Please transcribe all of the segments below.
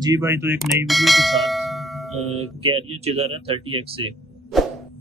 जी भाई, तो एक नई वीडियो के साथ कैरियर चिज़र है 30x से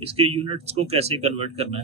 इसके यूनिट्स को कैसे कन्वर्ट करना है।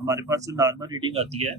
हमारे पास जो नॉर्मल रीडिंग आती है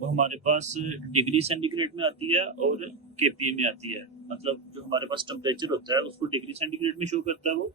वो हमारे पास डिग्री सेंटीग्रेड में आती है और केपीए में आती है। मतलब जो हमारे पास टेम्परेचर होता है उसको डिग्री सेंटीग्रेड में शो करता है वो,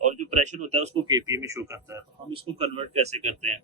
और जो प्रेशर होता है उसको केपीए में शो करता है। तो हम इसको कन्वर्ट कैसे करते हैं,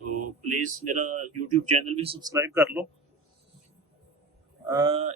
तो प्लीज़ मेरा यूट्यूब चैनल भी सब्सक्राइब कर लो।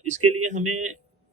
इसके लिए हमें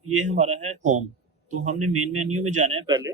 ये हमारा है होम, तो हमने मेन मेन्यू में जाना है। पहले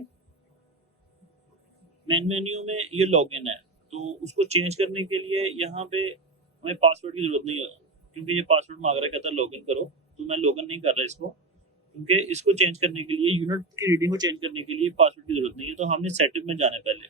मेन मेन्यू में ये लॉगिन है, तो उसको चेंज करने के लिए यहाँ पे हमें पासवर्ड की ज़रूरत नहीं है, क्योंकि ये पासवर्ड मांग रहा है, कहता है लॉगिन करो। तो मैं लॉगिन नहीं कर रहा इसको, क्योंकि इसको चेंज करने के लिए, यूनिट की रीडिंग को चेंज करने के लिए पासवर्ड की ज़रूरत नहीं है। तो हमने सेटअप में जाना है। पहले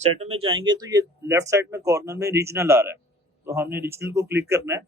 सेटअप में जाएंगे तो ये लेफ्ट साइड में कॉर्नर में रीजनल आ रहा है, तो हमने रीजनल को क्लिक करना है।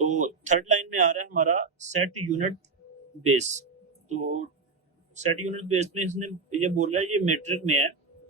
तो थर्ड लाइन में आ रहा है हमारा सेट यूनिट बेस। तो सेट यूनिट बेस में इसने ये बोल रहा है ये मेट्रिक में है,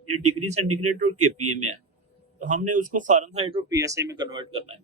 ये डिग्री सेंटीग्रेड और केपीए में है। तो हमने उसको फ़ारेनहाइट और पीएसआई में कन्वर्ट करना है।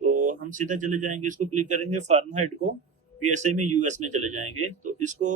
तो हम सीधा चले जाएंगे, इसको क्लिक करेंगे फ़ारेनहाइट को, पीएसआई में यूएस में चले जाएंगे। तो इसको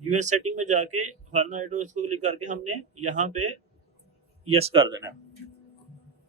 यूएस सेटिंग में जाके फ़ारेनहाइट को इसको क्लिक करके हमने यहाँ पे यस कर देना है।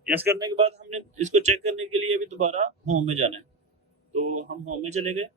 यस करने के बाद हमने इसको चेक करने के लिए अभी दोबारा होम में जाना है। तो हम होम में चले गए।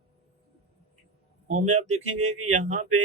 होम में आप देखेंगे कि यहाँ पे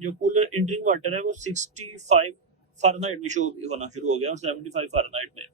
जो कूलर इंट्रिंग वाटर है वो 65 फ़ारेनहाइट में शो होना शुरू हो गया, 75 फ़ारेनहाइट में।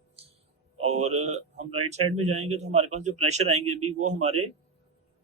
और हम राइट साइड में जाएंगे तो हमारे पास जो प्रेशर आएंगे अभी वो हमारे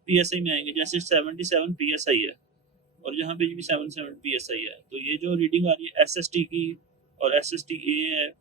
पीएसआई में आएंगे। जैसे 77 पीएसआई है और यहाँ पे भी 77 पीएसआई है। तो ये जो रीडिंग आ रही है एसएसटी की और एसएसटी ए है,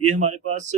ये हमारे पास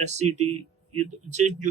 एससीटी, ये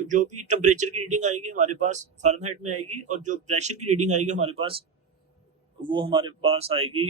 जो भी टेम्परेचर की रीडिंग आएगी हमारे पास फ़ारेनहाइट में आएगी, और जो प्रेशर की रीडिंग आएगी हमारे पास वो हमारे पास आएगी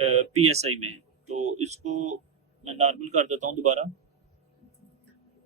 पीएसआई में। तो इसको मैं नॉर्मल कर देता हूँ दोबारा,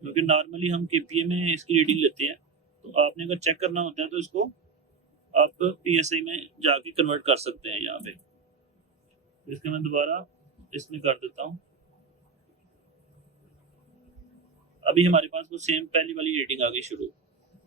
क्योंकि नॉर्मली हम केपीए में इसकी रीडिंग लेते हैं। तो आपने अगर चेक करना होता है तो इसको आप पीएसआई में जाके कन्वर्ट कर सकते हैं यहाँ पे। इसके मैं दोबारा इसमें कर देता हूँ। अभी हमारे पास वो सेम पहली वाली रीडिंग आ गई शुरू,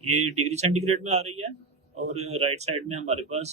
ये डिग्री सेंटीग्रेड में आ रही है और राइट साइड में हमारे पास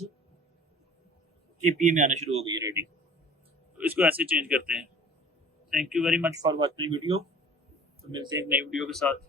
केपीए में आना शुरू हो गई रीडिंग। तो इसको ऐसे चेंज करते हैं। Thank you very much for watching video. तो मिलते हैं एक नई वीडियो के साथ।